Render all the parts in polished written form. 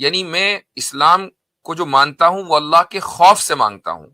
یعنی میں اسلام کو جو مانتا ہوں وہ اللہ کے خوف سے مانگتا ہوں،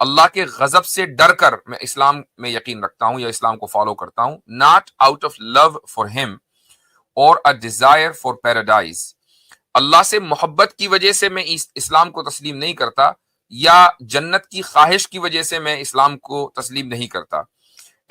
اللہ کے غضب سے ڈر کر میں اسلام میں یقین رکھتا ہوں یا اسلام کو فالو کرتا ہوں، not out of love for him اور اے ڈیزائر فار پیراڈائز۔ اللہ سے محبت کی وجہ سے میں اسلام کو تسلیم نہیں کرتا، یا جنت کی خواہش کی وجہ سے میں اسلام کو تسلیم نہیں کرتا۔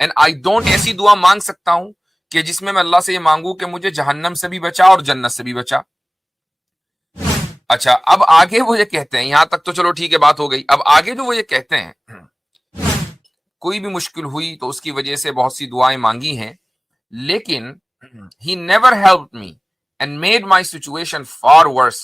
اینڈ آئی ڈونٹ ایسی دعا مانگ سکتا ہوں کہ جس میں اللہ سے یہ مانگوں کہ مجھے جہنم سے بھی بچا اور جنت سے بھی بچا۔ اچھا، اب آگے وہ یہ کہتے ہیں، یہاں تک تو چلو ٹھیک ہے، بات ہو گئی۔ اب آگے جو وہ یہ کہتے ہیں کوئی بھی مشکل ہوئی تو اس کی وجہ سے بہت سی دعائیں مانگی ہیں، لیکن he never helped me and made my situation far worse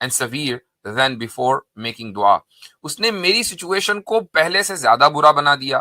and severe than before making dua۔ اس نے میری سچویشن کو پہلے سے زیادہ برا بنا دیا،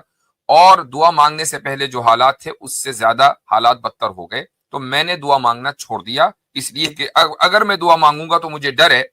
اور دعا مانگنے سے پہلے جو حالات تھے اس سے زیادہ حالات بدتر ہو گئے، تو میں نے دعا مانگنا چھوڑ دیا، اس لیے کہ اگر میں دعا مانگوں گا تو مجھے ڈر ہے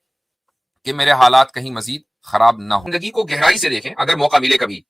کہ میرے حالات کہیں مزید خراب نہ ہو۔ زندگی کو گہرائی سے دیکھیں، اگر موقع ملے کبھی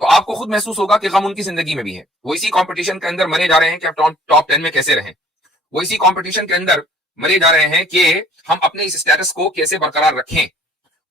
تو آپ کو خود محسوس ہوگا کہ غم ان کی زندگی میں بھی ہے۔ وہ اسی کمپٹیشن کے اندر مرے جا رہے ہیں کہ آپ ٹاپ 10 میں کیسے رہیں، وہ اسی کمپٹیشن کے اندر مرے جا رہے ہیں کہ ہم اپنے اس اسٹیٹس کو کیسے برقرار رکھیں۔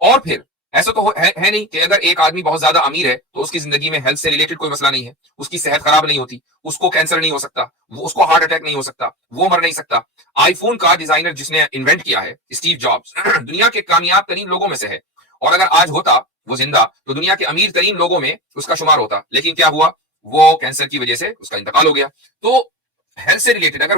اور پھر ایسا تو ہے نہیں کہ اگر ایک آدمی بہت زیادہ امیر ہے تو اس کی زندگی میں ہیلتھ سے ریلیٹڈ کوئی مسئلہ نہیں ہے، اس کی صحت خراب نہیں ہوتی، اس کو کینسر نہیں ہو سکتا، اس کو ہارٹ اٹیک نہیں ہو سکتا، وہ مر نہیں سکتا۔ آئی فون کا ڈیزائنر جس نے انوینٹ کیا ہے، اسٹیو جابس، دنیا کے کامیاب ترین لوگوں میں سے ہے، اور اگر آج ہوتا وہ زندہ تو دنیا کے امیر ترین لوگوں میں اس کا شمار ہوتا، لیکن کیا ہوا، وہ کینسر کی وجہ سے اس کا انتقال ہو گیا۔ تو ہیلتھ سے ریلیٹڈ، اگر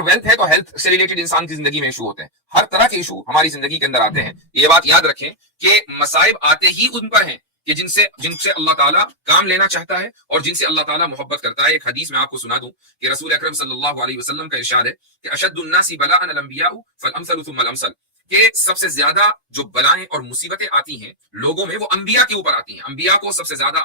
ویلتھ ہے تو ہیلتھ سے ریلیٹڈ انسان کی زندگی میں ایشو ہوتے ہیں، ہر طرح کے ایشو ہماری زندگی کے اندر آتے ہیں۔ یہ بات یاد رکھیں کہ مصائب آتے ہی ان پر ہیں کہ جن سے اللہ تعالیٰ کام لینا چاہتا ہے اور جن سے اللہ تعالیٰ محبت کرتا ہے۔ ایک حدیث میں آپ کو سنا دوں کہ رسول اکرم صلی اللہ علیہ وسلم کا ارشاد ہے کہ اشد الناس بلاء الانبیاء فالامثل ثم الامثل، کہ سب سے زیادہ جو بلائیں اور مصیبتیں آتی ہیں لوگوں میں وہ انبیاء کے اوپر آتی ہیں۔ انبیاء کو سب سے زیادہ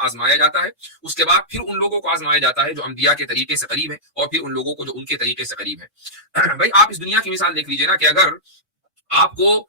آزمایا جاتا ہے، اس کے بعد پھر ان لوگوں کو آزمایا جاتا ہے جو انبیاء کے طریقے سے قریب ہیں، اور پھر ان لوگوں کو جو ان کے طریقے سے قریب ہیں۔ بھائی آپ اس دنیا کی مثال دیکھ لیجئے نا، کہ اگر آپ کو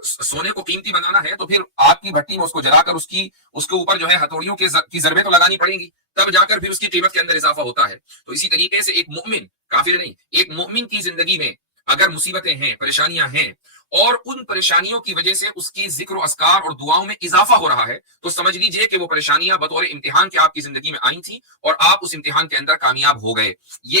سونے کو قیمتی بنانا ہے تو پھر آپ کی بھٹی میں اس کو جلا کر اس کے اوپر جو ہے ہتھوڑیوں کی ضربیں تو لگانی پڑیں گی، تب جا کر پھر اس کی قیمت کے اندر اضافہ ہوتا ہے۔ تو اسی طریقے سے ایک مومن، کافر نہیں، ایک مومن کی زندگی میں اگر مصیبتیں ہیں، پریشانیاں ہیں، اور ان پریشانیوں کی وجہ سے اس کی ذکر و اذکار اور دعاؤں میں اضافہ ہو رہا ہے، تو سمجھ لیجئے کہ وہ پریشانیاں بطور امتحان کے آپ کی زندگی میں آئی تھیں اور آپ اس امتحان کے اندر کامیاب ہو گئے۔ یہ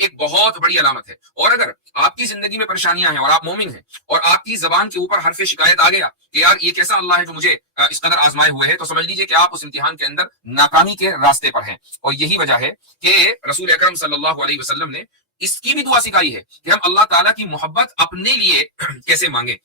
ایک بہت بڑی علامت ہے۔ اور اگر آپ کی زندگی میں پریشانیاں ہیں اور آپ مومن ہیں اور آپ کی زبان کے اوپر حرف شکایت آ گیا کہ یار یہ کیسا اللہ ہے جو مجھے اس قدر آزمائے ہوئے ہے، تو سمجھ لیجئے کہ آپ اس امتحان کے اندر ناکامی کے راستے پر ہیں۔ اور یہی وجہ ہے کہ رسول اکرم صلی اللہ علیہ وسلم نے اس کی بھی دعا سکھائی ہے کہ ہم اللہ تعالیٰ کی محبت اپنے لیے کیسے مانگیں۔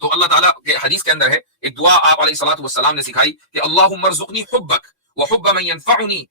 تو اللہ تعالیٰ کے حدیث کے اندر ہے ایک دعا آپ علیہ الصلوۃ والسلام نے سکھائی کہ اللہم ارزقنی حبک وحب من ينفعنی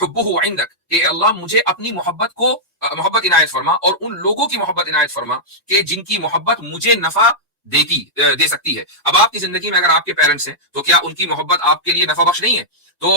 حبہ عندک، کہ اللہ مجھے اپنی محبت عنایت فرما اور ان لوگوں کی محبت عنایت فرما کہ جن کی محبت مجھے نفع دے سکتی ہے۔ اب آپ کی زندگی میں اگر آپ کے پیرنٹس ہیں تو کیا ان کی محبت آپ کے لیے نفع بخش نہیں ہے؟ تو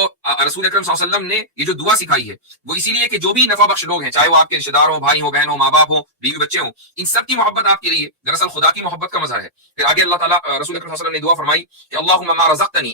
رسول اکرم صلی اللہ علیہ وسلم نے یہ جو دعا سکھائی ہے وہ اسی لیے کہ جو بھی نفع بخش لوگ ہیں، چاہے وہ آپ کے رشتے دار ہوں، بھائی ہوں، بہن ہوں، ماں باپ ہوں، بیوی بچے ہوں، ان سب کی محبت آپ کے لیے دراصل خدا کی محبت کا مظہر ہے۔ پھر آگے اللہ تعالیٰ رسول اکرم صلی اللہ علیہ وسلم نے دعا فرمائی کہ اللہم ما رزقتنی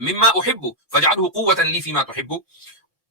مما احب فاجعله قوة لی فیما تحب۔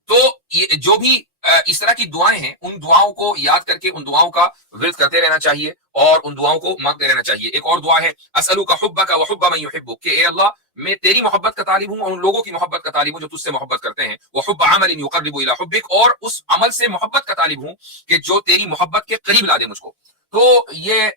تو یہ جو بھی اس طرح کی دعائیں ہیں، ان دعاؤں کو یاد کر کے ان دعاؤں کا ورد کرتے رہنا چاہیے اور ان دعاؤں کو مانگتے رہنا چاہیے۔ ایک اور دعا ہے اسألک حبک وحب من یحبک، کہ اے اللہ میں تیری محبت کا طالب ہوں اور ان لوگوں کی محبت کا طالب ہوں جو تجھ سے محبت کرتے ہیں، وحب عمل یقرب الی حبک، اور اس عمل سے محبت کا طالب ہوں کہ جو تیری محبت کے قریب لا دے مجھ کو۔ تو یہ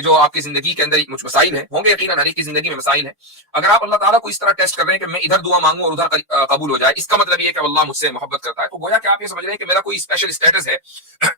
جو آپ کی زندگی کے اندر کچھ مسائل ہیں، ہوں گے یقیناً ہر ایک کی زندگی میں مسائل ہیں، اگر آپ اللہ تعالیٰ کو اس طرح ٹیسٹ کر رہے ہیں کہ میں ادھر دعا مانگوں اور ادھر قبول ہو جائے، اس کا مطلب یہ ہے کہ اللہ مجھ سے محبت کرتا ہے، تو گویا کہ آپ یہ سمجھ رہے ہیں کہ میرا کوئی اسپیشل اسٹیٹس ہے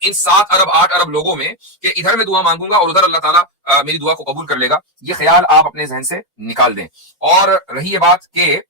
ان 7 ارب 8 ارب لوگوں میں کہ ادھر میں دعا مانگوں گا اور ادھر اللہ تعالیٰ میری دعا کو قبول کر لے گا۔ یہ خیال آپ اپنے ذہن سے نکال دیں۔ اور رہی یہ بات کہ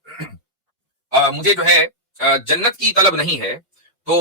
مجھے جو ہے جنت کی طلب نہیں ہے، تو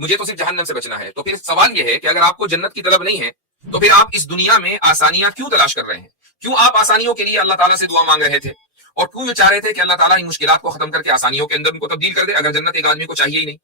مجھے تو صرف جہنم سے بچنا ہے، تو پھر سوال یہ ہے کہ اگر آپ کو جنت کی طلب نہیں ہے تو پھر آپ اس دنیا میں آسانیاں کیوں تلاش کر رہے ہیں؟ کیوں آپ آسانیوں کے لیے اللہ تعالیٰ سے دعا مانگ رہے تھے؟ اور کیوں یہ چاہ رہے تھے کہ اللہ تعالیٰ ان مشکلات کو ختم کر کے آسانیوں کے اندر ان کو تبدیل کر دے، اگر جنت ایک آدمی کو چاہیے ہی نہیں؟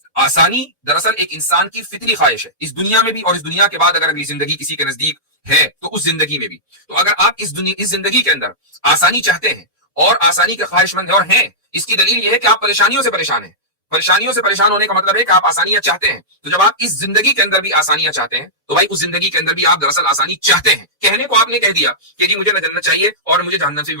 آسانی دراصل ایک انسان کی فطری خواہش ہے، اس دنیا میں بھی اور اس دنیا کے بعد اگر اگلی زندگی کسی کے نزدیک ہے تو اس زندگی میں بھی۔ تو اگر آپ اس زندگی کے اندر آسانی چاہتے ہیں اور آسانی کے خواہش مند اور ہیں، اس کی دلیل یہ ہے کہ آپ پریشانیوں سے پریشان ہیں۔ پریشانیوں سے پریشان ہونے کا مطلب ہے کہ آپ آسانیاں چاہتے ہیں. تو جب آپ اس زندگی کے اندر بھی آسانیاں چاہتے ہیں تو بھائی اس زندگی کے اندر بھی آپ دراصل آسانی چاہتے ہیں. کہنے کو آپ نے کہہ دیا کہ جی مجھے نہ جنت چاہیے اور مجھے جہنم سے بھی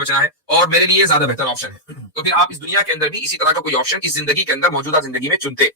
بچنا ہے اور میرے لیے زیادہ بہتر آپشن ہے, تو پھر آپ اس دنیا کے اندر بھی اسی طرح کا کوئی آپشن اس زندگی کے اندر موجودہ زندگی میں چنتے.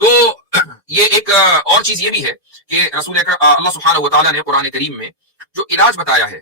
تو یہ ایک اور چیز یہ بھی ہے کہ رسول اللہ سبحانہ و تعالیٰ نے قرآن کریم میں جو علاج بتایا ہے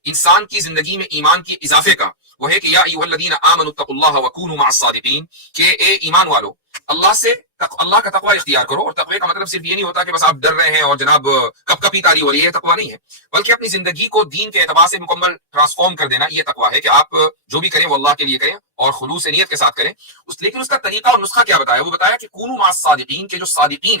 انسان کی زندگی میں ایمان کی اضافے کا, وہ ہے کہ یا ایھا الذین آمنوا اتقوا اللہ وکونوا مع الصادقین, کہ اے ایمان والو اللہ کا تقوی اختیار کرو. اور تقوی کا مطلب صرف یہ نہیں ہوتا کہ بس آپ ڈر رہے ہیں اور جناب کب کبھی تاری ہو رہی ہے, تقوی نہیں ہے, بلکہ اپنی زندگی کو دین کے اعتبار سے مکمل ٹرانسفارم کر دینا یہ تقوی ہے کہ آپ جو بھی کریں وہ اللہ کے لیے کریں اور خلوص نیت کے ساتھ کریں. لیکن اس کا طریقہ اور نسخہ کیا بتایا؟ وہ بتایا کہ کونوا مع الصادقین, کے جو صادقین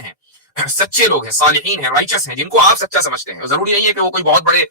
ہیں, سچے لوگ ہیں, صالحین ہیں, رائچس ہیں, جن کو آپ سچا سمجھتے ہیں. ضروری نہیں ہے کہ وہ کوئی بہت بڑے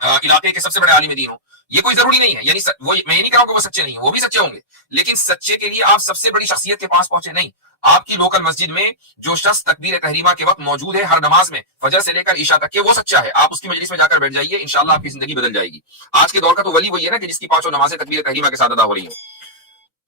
علاقے کے سب سے بڑے عالم دین ہو, یہ کوئی ضروری نہیں ہے. یعنی وہ میں یہ نہیں کہہ رہا ہوں کہ وہ سچے نہیں ہیں, وہ بھی سچے ہوں گے, لیکن سچے کے لیے آپ سب سے بڑی شخصیت کے پاس پہنچے نہیں. آپ کی لوکل مسجد میں جو شخص تکبیر تحریمہ کے وقت موجود ہے ہر نماز میں فجر سے لے کر عشاء تک کے, وہ سچا ہے. آپ اس کی مجلس میں جا کر بیٹھ جائیے, انشاءاللہ آپ کی زندگی بدل جائے گی. آج کے دور کا تو ولی وہی ہے نا کہ جس کی پانچوں نمازیں تکبیر تحریمہ کے ساتھ ادا ہو رہی ہیں.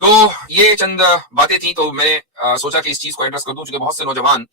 تو یہ چند باتیں تھیں, تو میں نے سوچا کہ اس چیز کو ایڈریس کر دوں, چونکہ بہت سے نوجوان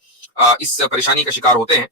اس پریشانی کا شکار ہوتے ہیں.